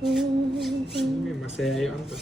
Okay, masaya yun to.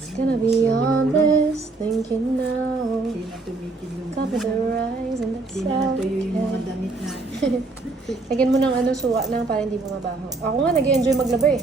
It's gonna be on this, thinking now. Hindi na tumikil yung Cover the rise and that's Hindi na natuyo yung mga okay. damit natin. Lagyan mo ng suka lang para hindi bumabaho. Ako nga, nag-enjoy maglaba eh.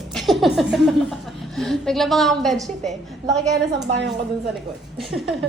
Naglaba nga akong bedsheet eh. Laki kaya nasampayan ko dun sa likod.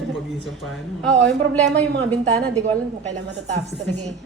Mag-iin sa paano. Oo, yung problema yung mga bintana, di ko alam kung kailan matatapos talaga eh.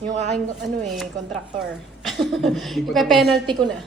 Yung aking, contractor. Ipe-penalty ko na.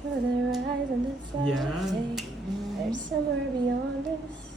Gonna rise and it's okay. Yan. There's somewhere beyond this.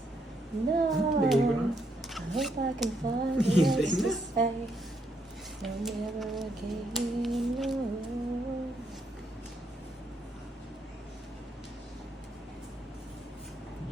No. Lagay ko na. I hope I can find the Hintay words to na. say. No, never again, no.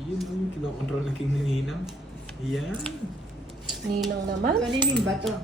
Yun ang kinokontrol ng king ni Ninang. Yan. Ninang naman. Kaninin ba to?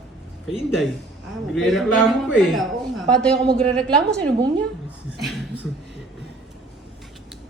Kay Inday. Okay. Nagre-reklamo ko eh. Oo nga. Patay ako magre-reklamo, sinubong niya.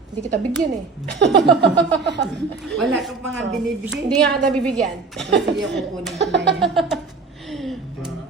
Hindi kita bigyan eh. Wala kang mga binibigay. Hindi nga kita bibigyan. Sige, kukunin ko na yan. Diba?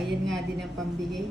Ayan nga din ang pambigay.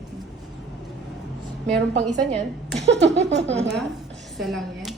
Meron pang isa niyan. Diba? Isa lang yan.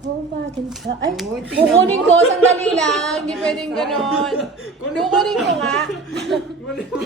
Hope I can tell. Ay, Oh, tingnan kukunin mo. ko. Sandali lang. Hindi pwedeng ganon. Kukunin ko nga.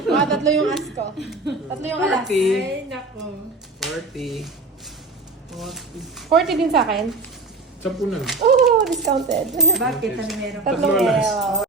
Mga tatlo yung as ko. Tatlo yung alas. 40. Ay, nako. 40. 40 din sa akin. 10 na lang. Oh, discounted. Bakit? Ano meron ka? Tatlong Tatlo alas. L.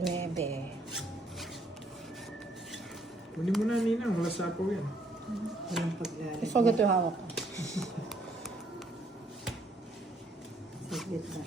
Bebe. 9. Kunin mo na, Ninang. Wala sapaw yan. Walang paglalagay. So, ganito yung hawak ko. Saglit na.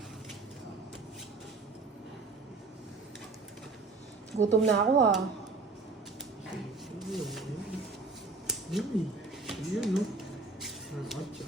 Gutom na ako ah. Yun. Yun, no? Atsa.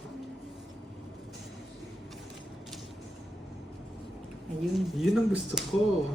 Ayun. Yun ang gusto ko.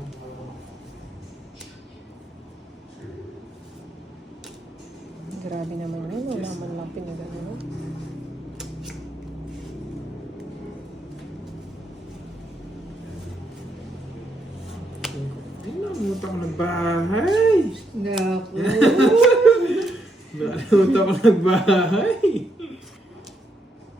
Grabe naman yun. Wala man lang pinagano. Ay, namuta ko ng bahay. Naku. Namuta ko ng bahay.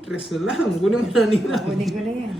Tres na lang. Kunin mo na, Ninang. Kukunin ko na yan.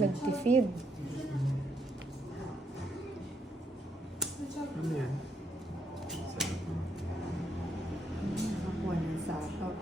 Nagtipid. Ano yan? Nakakuha ng sakap.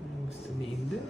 Ano gusto ni Inday?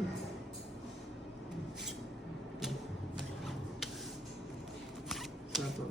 Sapaw.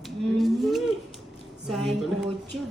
Sayang kotso.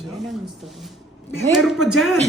Ayan ang gusto ko. Meron pa dyan!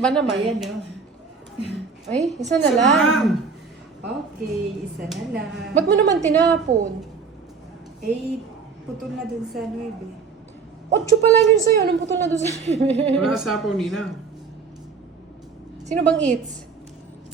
Ba naman? Ayan o. Ay, isa na lang. Okay, isa na lang. Ba't mo naman tinapon? Eh, putol na dun sa 9. 8 pa lang yun sa'yo. Anong putol na doon sa'yo? Wala sapaw, Ninang. Sino bang eats?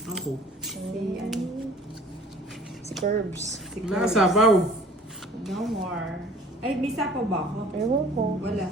Ako. Si ano? Si Curbs. Si Wala Kurt. sapaw. No more. Ay, may sapo ba ako? Ewan ko. Wala.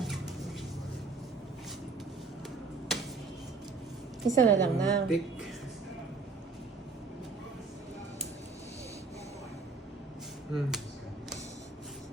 Isa na lang na. Tik.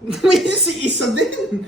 May si isa din.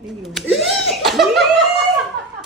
Ayun.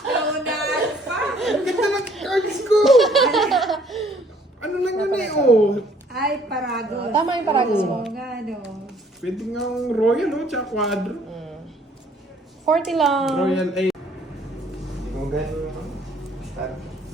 Naunahan pa. Ang ganda ng cards ko. Ano lang yun eh, oh. Ay, Paragos. Tama yung Paragos mo. Oo nga, no. Pwede nga ang Royal, oh, tsaka Quadro. 40 lang. Royal A.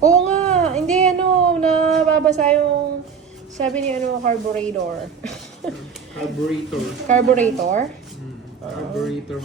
Oo nga. Hindi nababasa yung sabi ni carburetor. Carburetor. Carburetor? Carburetor.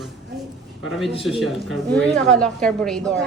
Para medyo social, carburetor. Akala ko carburetor.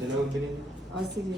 Dalawang binili. O, sige.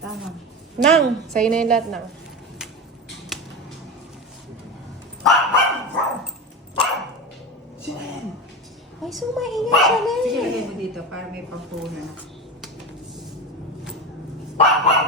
Tama. Nang, sa'yo na yung lahat nang. so maingay siya na Sige, lagay mo dito para may pampunan.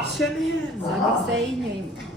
Siya na yan. Sabi ko sa inyo,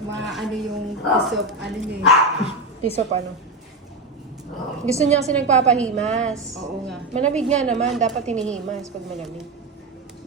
ano yung kisop, ano nyo yung... Piso pa, no? Gusto niya kasi nagpapahimas. Oo nga, Malamig nga naman, dapat hinihimas pag malamig.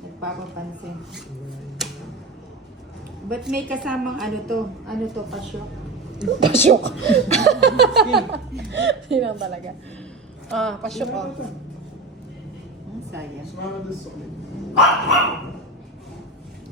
nagpapapansin. But may kasamang ano to, pasyo. Pasyok. Yun lang talaga. Pasyok oh. Sayang. Sumama doon sa ulit.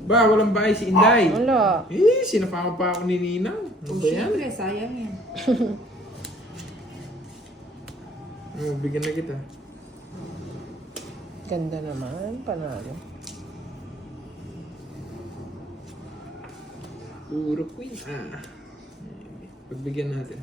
Ba, walang bahay si Inday. Wala. Sinapaka pa ako ni Ninang. Ano Oh, ba yan? syempre, sayang yan. Bigyan na kita. Ganda naman, panalo. Puro queen. Pagbigyan natin.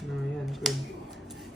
Ano yan, queen.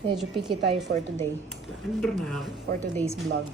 Medyo picky tayo for today. Andro na ako. For today's vlog.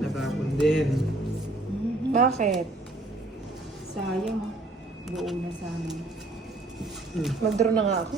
Natapon din. Bakit? Sayang, oh. Buo na sana. Mag-draw na nga ako.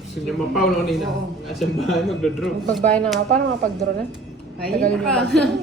Gusto niyo mapaw no, Nina? Oo. Asan bahay magdodraw? Magbabayad na nga. Paano mapag-draw na? Ay, Tagalin mo ka.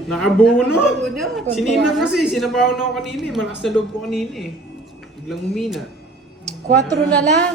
Nakabuno! Buo. Si Ninang kasi, sinapaw na ako kanina eh. Malakas na loob ko kanina eh. Biglang umina. 4 na lang.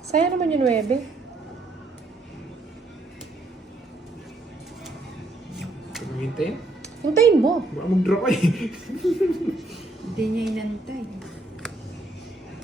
Sayang naman yung 9. Hintayin? Hintayin mo. Baka mag-draw ka eh. Hindi niya inantay.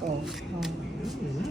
Oh.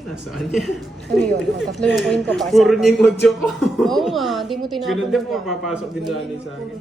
Nasaan niya? Ano yun? Oh, 3 yung coin ko pa. Puro niya yung mojo ko. Oo nga, di mo tinapon. Ganun din po, ka. papasok din dali sa akin.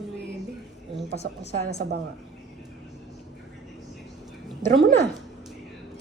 Pasok ko sana sa banga. Draw mo na.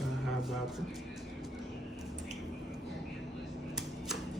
Mahaba po.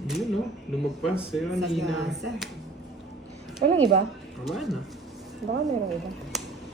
Yun no, lumagpas sa'yo, Nina. Sagasa. Walang iba? Wala na. Baka meron iba.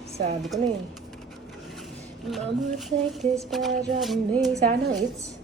Sabi ko na yun. Mama, take this badge of me. Sana it's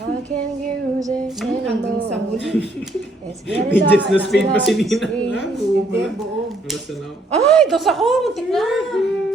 I can't use it Hanggang sa anymore. huli. It's getting May just na dark, speed pa si it's Nina. dark. Hindi, buo. Alas na lang. Ay, dos ako! Muntik na!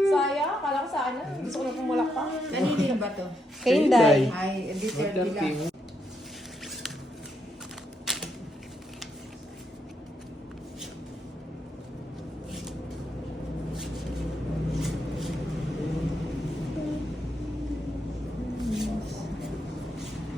Sayang, kala ko saan na. Gusto ko na pumulak pa. Kanino ba to? Kay Inday. Ay, hindi What 30 that lang. team?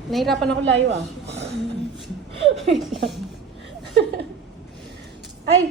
Nahirapan ako layo ah. Wait lang. Ay!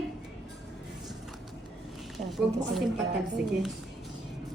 Huwag mo kasing patalsikin.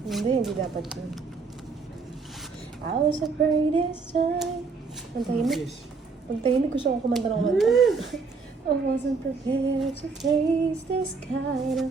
Hindi dapat yun. I was afraid this time. Ang tahimik. Yes. Ang tahimik, gusto ko kumanta ng kumanta. I wasn't prepared to face this kind of...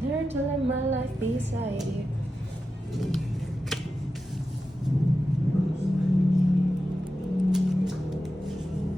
Learn to let my life beside you.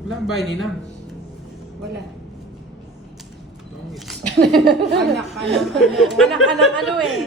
Wala ang bahay, Nina. Wala. Tongit. Anak ka ng ano. Anak ka ng ano eh.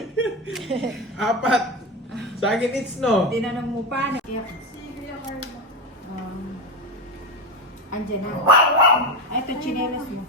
4. Sa akin, it's no. Tinanong mo pa, nakiyak. Andyan na. Ay, ito, chinelas mo.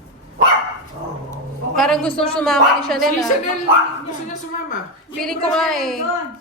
Parang gustong sumama ni Chanel Si ah. Chanel, gusto niya sumama. Feeling ko nga eh. Yung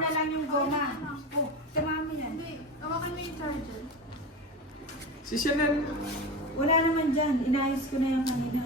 na lang yung goma. Oh, tamami yan. Hawakan mo yung charger. Si Chanel. Wala naman dyan. Inayos ko na yan kanina.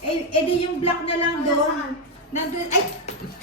Eh di yung black na lang doon. Nandun, ay!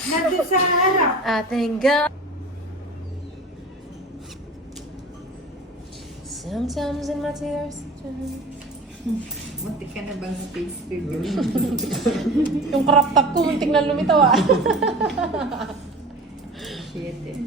Nandun sa harap. Ating God. Sometimes in my tears. Muntik ka na bang face review? Yung crop top ko, muntik na lumitaw ah. Shit eh.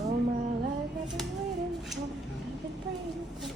All my life I've been waiting for, I've been praying for.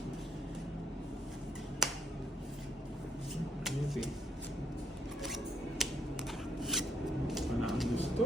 Wala ang gusto.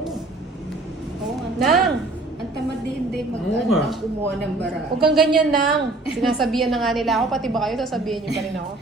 Oo, Nang! ang tamad din Oo nga. kumuha ng bara. Huwag kang ganyan, Nang. Sinasabihan na nga nila ako, pati ba kayo sasabihin niyo pa rin ako?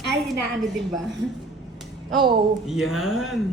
Ay, inaano din ba? Oo. Yan.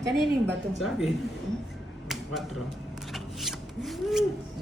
Kanino yung bato? Sa akin. 4.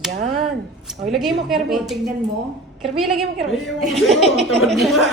Yan. O, ilagay mo, Kirby. O, tingnan mo. Kirby, ilagay mo, Kirby. Ay, yung ano, tamad mo nga.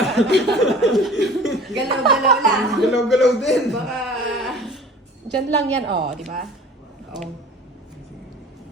Galaw-galaw lang. Galaw-galaw din. Baka... Diyan lang yan, o, di ba? Oh.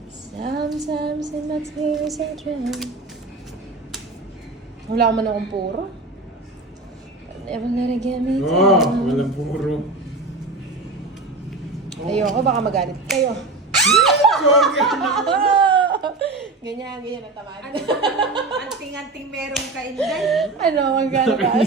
Sometimes in my tears I drown. Wala man akong puro. Never let it get me Oh, down. walang puro. Ayoko, baka magalit kayo. Ganyan ang tamad. Anting-anting meron ka, Inday. Ano, magalit ka?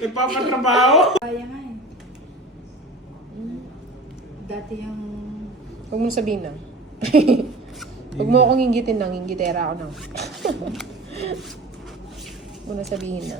Nagpapatrabaho. Kaya nga eh. Dati yung... Huwag mo sabihin na. Huwag mo akong inggitin ng inggitera ako nang. Huwag mo na sabihin na.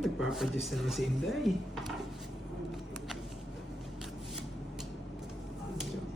Nagpapadjust na si Inday.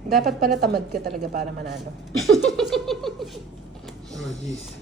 Dapat pala tamad ka talaga para manalo. Oh, jeez.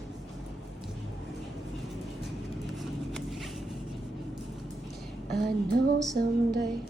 I know someday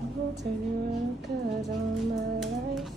I'll turn around 'cause all my life.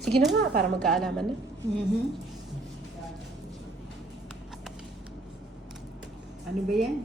Sige na nga, para magkaalaman na. Ano ba yan?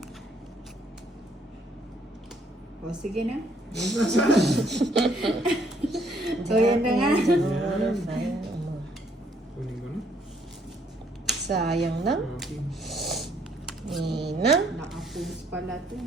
O, sige na. So, yan na nga. Kunin ko na. Sayang na. Okay. Nina. Nakapost pala to.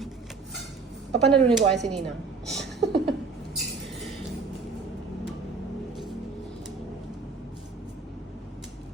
Papanalunin ko kaya si Nina.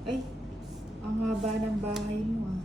Ay, ang haba ng bahay mo ah.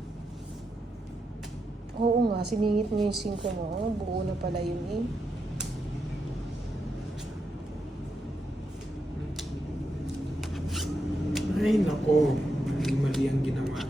Oo nga, siningit niya yung 5 mo. Buo na pala yun eh. Ay, nako. Mali ang ginawa.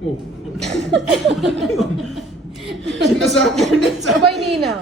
Oh. Sinasabi na sa... Sabay Nina.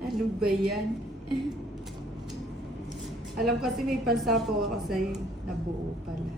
Ano ba yan? Alam kasi may pansapaw ako sa'yo. Nabuo pala.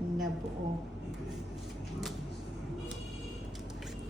Nabuo.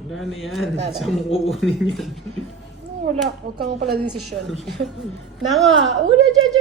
Wala na yan. Wala. Saan mo kukunin yan? Wala, huwag kang pala desisyon. Na nga, una, dyan.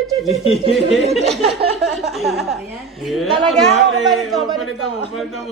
Ayan. Talaga? Balik Balik ko. Palitan mo.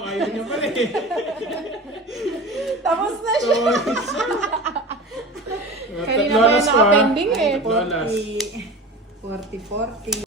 Ayaw niya pala eh. Tapos na siya. Kanina pa Tatlo yan alas ko, ah. naka-pending eh. Tatlo alas. 40.